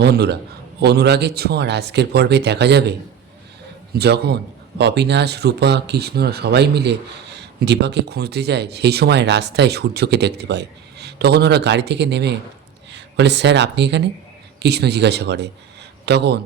বন্ধুরা, অনুরাগের ছোঁয়ার আজকের পর্বে দেখা যাবে যখন অবিনাশ, রূপা, কৃষ্ণরা সবাই মিলে দীপাকে খুঁজতে যায়। সেই সময় রাস্তায় সূর্যকে দেখতে পায়। তখন ওরা গাড়ি থেকে নেমে বলে, স্যার আপনি এখানে? কৃষ্ণ জিজ্ঞাসা করে। তখন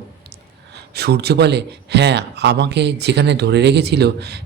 সূর্য বলে, হ্যাঁ, আমাকে যেখানে ধরে রেখেছিল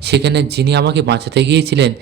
সেখানে যিনি আমাকে বাঁচাতে গিয়েছিলেন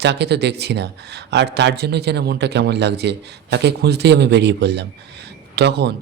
তাকে তো দেখছি না, আর তার জন্যই যেন মনটা কেমন লাগছে। তাকে খুঁজতেই আমি বেরিয়ে পড়লাম। তখন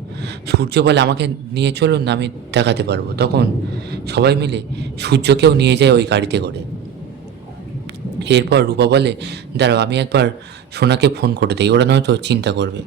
সূর্য বলে, আমাকে নিয়ে চলুন না, আমি দেখাতে পারবো। তখন সবাই মিলে সূর্যকেও নিয়ে যায় ওই গাড়িতে করে। এরপর রূপা বলে, দাঁড়াও আমি একবার সোনাকে ফোন করে দিই, ওরা নয়তো চিন্তা করবে।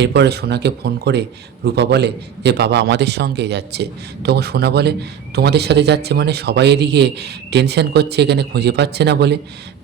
এরপরে সোনাকে ফোন করে রূপা বলে যে বাবা আমাদের সঙ্গে যাচ্ছে। তখন সোনা বলে, তোমাদের সাথে যাচ্ছে মানে? সবাই এদিকে টেনশন করছে এখানে খুঁজে পাচ্ছে না বলে।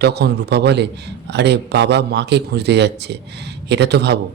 তখন রূপা বলে, আরে বাবা মাকে খুঁজতে যাচ্ছে, এটা তো ভাবো।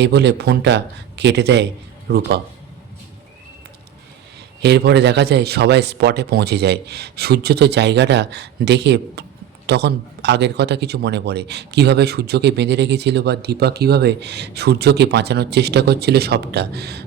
এই বলে ফোনটা কেটে দেয় রূপা। এরপরে দেখা যায় সবাই স্পটে পৌঁছে যায়। সূর্য তো জায়গাটা দেখে তখন আগের কথা কিছু মনে পড়ে, কিভাবে সূর্যকে বেঁধে রেখেছিল বা দীপা কিভাবে সূর্যকে বাঁচানোর চেষ্টা করছিল সবটা।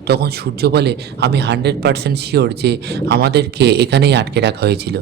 তখন সূর্য বলে, আমি 100% শিওর যে আমাদেরকে এখানেই আটকে রাখা হয়েছিল।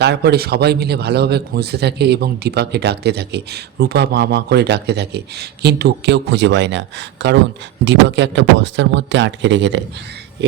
তারপরে সবাই মিলে ভালোভাবে খুঁজতে থাকে এবং দীপাকে ডাকতে থাকে, রূপা মা মা করে ডাকতে থাকে, কিন্তু কেউ খুঁজে পায় না, কারণ দীপাকে একটা বস্তার মধ্যে আটকে রেখে দেয়।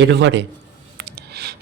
এরপরে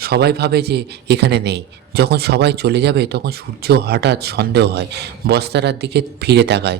সবাই ভাবে যে এখানে নেই। যখন সবাই চলে যাবে তখন সূর্য হঠাৎ সন্দেহ হয়, বস্তাটার দিকে ফিরে তাকায়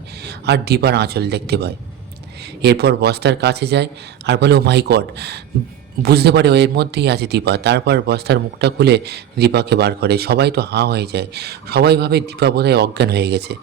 আর দীপার আঁচল দেখতে পায়। এরপর বস্তার কাছে যায় আর বলে, ও মাই গড, বুঝতে পারে ও এর মধ্যেই আছে দীপা। তারপর বস্তার মুখটা খুলে দীপাকে বার করে। সবাই তো হাঁ হয়ে যায়, সবাই ভাবে দীপা বোধহয় অজ্ঞান হয়ে গেছে।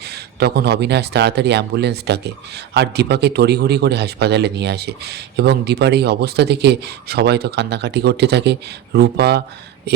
তখন অবিনাশ তাড়াতাড়ি অ্যাম্বুলেন্স ডাকে আর দীপাকে তড়িঘড়ি করে হাসপাতালে নিয়ে আসে। এবং দীপার এই অবস্থা দেখে সবাই তো কান্নাকাটি করতে থাকে, রূপা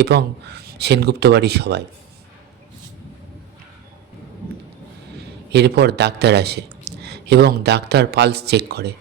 এবং সেনগুপ্ত বাড়ির সবাই। এরপর ডাক্তার আসে এবং ডাক্তার পালস চেক করে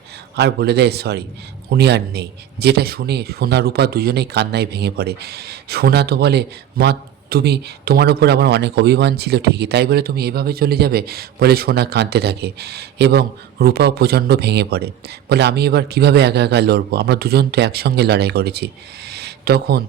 আর বলে দেয় সরি, উনি আর নেই। যেটা শুনে সোনা রূপা দুজনেই কান্নায় ভেঙে পড়ে। সোনা তো বলে, মা তুমি, তোমার ওপর আমার অনেক অভিমান ছিল ঠিকই, তাই বলে তুমি এভাবে চলে যাবে? বলে সোনা কাঁদতে থাকে এবং রূপাও প্রচণ্ড ভেঙে পড়ে, বলে আমি এবার কিভাবে একা একা লড়বো, আমরা দুজন তো একসঙ্গে লড়াই করেছি। তখন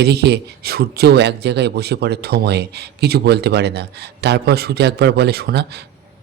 এদিকে সূর্যও এক জায়গায় বসে পড়ে থম হয়ে, কিছু বলতে পারে না। তারপর শুধু একবার বলে, সোনা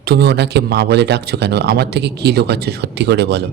তুমি ওনাকে মা বলে ডাকছো কেন? আমার থেকে কী লুকাচ্ছ, সত্যি করে বলো।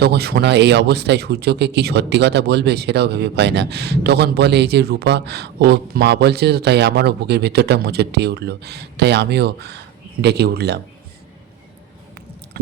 তখন সোনা এই অবস্থায় সূর্যকে কি সত্যি কথা বলবে সেটাও ভেবে পায় না। তখন বলে, এই যে রূপা ও মা বলছে তো, তাই আমারও বুকের ভেতরটা মোচড় দিয়ে উঠলো, তাই আমিও ডেকে উঠলাম।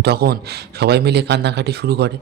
তখন সবাই মিলে কান্নাকাটি শুরু করে।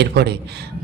এরপরে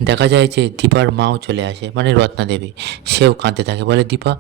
দেখা যায় যে দীপার মাও চলে আসে, মানে রত্না দেবী। সেও কাঁদতে থাকে, বলে দীপা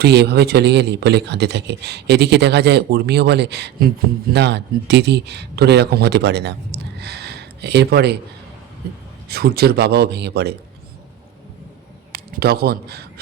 তুই এভাবে চলে গেলি, বলে কাঁদতে থাকে। এদিকে দেখা যায় উর্মিও বলে, না দিদি, তোর এরকম হতে পারে না। এরপরে সূর্যর বাবাও ভেঙে পড়ে। তখন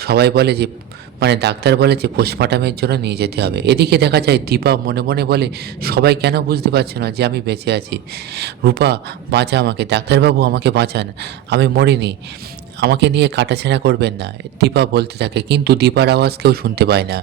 সবাই বলে যে, মানে ডাক্তার বলে যে পোস্টমর্টমের জন্য নিয়ে যেতে হবে। এদিকে দেখা যায় দীপা মনে মনে বলে, সবাই কেন বুঝতে পারছে না যে আমি বেঁচে আছি? রূপা বাঁচা আমাকে, ডাক্তারবাবু আমাকে বাঁচান, আমি মরিনি, আমাকে নিয়ে কাটাছেঁড়া করবেন না, দীপা বলতে থাকে। কিন্তু দীপার আওয়াজ কেউ শুনতে পায় না।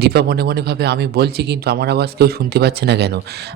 দীপা মনে মনে ভাবে, আমি বলছি কিন্তু আমার আওয়াজ কেউ শুনতে পাচ্ছে না কেন?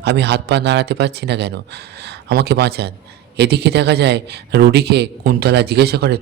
আমি হাত পা নাড়াতে পারছি না কেন? আমাকে বাঁচান। এদিকে দেখা যায় রুডিকে কুন্তলা জিজ্ঞাসা করে,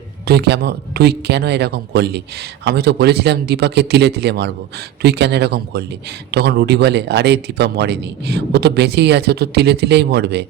তুই কেন এরকম করলি? আমি তো বলেছিলাম দীপাকে তিলে তিলে মারবো, তুই কেন এরকম করলি? তখন রুডি বলে, আরে দীপা মরেনি, ও তো বেঁচেই আছে, ও তো তিলে তিলেই মরবে,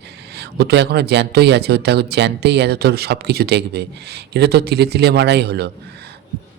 ও তো এখনও জ্যান্তই আছে, ও দেখো জ্যান্তেই এত তোর সব কিছু দেখবে, এটা তো তিলে তিলে মারাই হলো।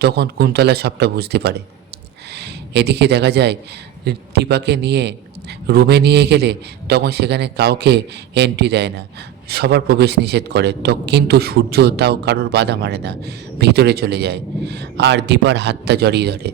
তখন কুন্তলা সবটা বুঝতে পারে। এদিকে দেখা যায় দীপাকে নিয়ে রুমে নিয়ে গেলে তখন সেখানে কাউকে এন্ট্রি দেয় না, সবার প্রবেশ নিষেধ করে। তো কিন্তু সূর্য তাও কারোর বাধা মারে না, ভিতরে চলে যায় আর দীপার হাতটা জড়িয়ে ধরে।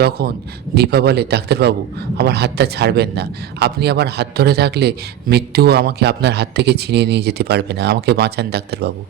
তখন দীপা বলে, ডাক্তারবাবু আমার হাতটা ছাড়বেন না, আপনি আমার হাত ধরে থাকলে মৃত্যুও আমাকে আপনার হাত থেকে ছিনিয়ে নিয়ে যেতে পারবে না, আমাকে বাঁচান ডাক্তারবাবু।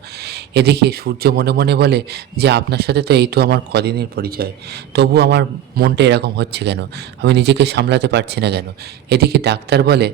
এদিকে সূর্য মনে মনে বলে যে আপনার সাথে তো এই তো আমার কদিনের পরিচয়, তবু আমার মনটা এরকম হচ্ছে কেন, আমি নিজেকে সামলাতে পারছি না কেন? এদিকে ডাক্তার বলে,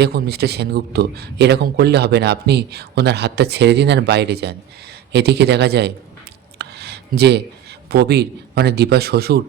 দেখুন মিস্টার সেনগুপ্ত, এরকম করলে হবে না, আপনি ওনার হাতটা ছেড়ে দিন আর বাইরে যান। এদিকে দেখা যায় যে প্রবীর, মানে দীপার শ্বশুর,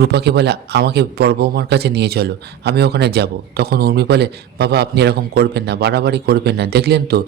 রূপাকে বলে আমাকে বড় বৌমার কাছে নিয়ে চলো, আমি ওখানে যাব। তখন উর্মি বলে বাবা আপনি এরকম করবেন না, বাড়াবাড়ি করবেন না, দেখলেন তো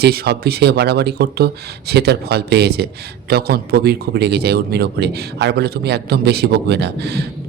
যে সব বিষয়ে বাড়াবাড়ি করতো সে তার ফল পেয়েছে। তখন প্রবীর খুব রেগে যায় উর্মির ওপরে আর বলে তুমি একদম বেশি বকবে না,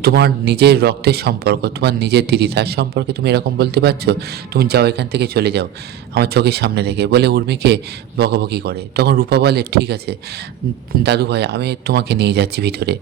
তোমার নিজের রক্তের সম্পর্ক, তোমার নিজের দিদি, তার সম্পর্কে তুমি এরকম বলতে পারছো? তুমি যাও, এখান থেকে চলে যাও আমার চোখের সামনে থেকে, বলে উর্মিকে বকাবকি করে। তখন রূপা বলে ঠিক আছে দাদু ভাই, আমি তোমাকে নিয়ে যাচ্ছি ভিতরে।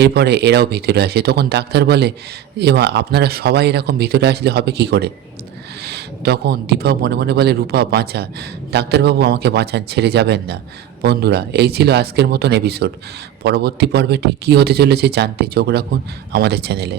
এরপরে এরাও ভিতরে আসে। তখন ডাক্তার বলে এবার আপনারা সবাই এরকম ভিতরে আসলে হবে কি করে? তখন দীপা মনে মনে বলে রূপা বাঁচা, ডাক্তারবাবু আমাকে বাঁচান, ছেড়ে যাবেন না। বন্ধুরা, এই ছিল আজকের মতন এপিসোড। পরবর্তী পর্বে ঠিক কী হতে চলেছে জানতে চোখ রাখুন আমাদের চ্যানেলে।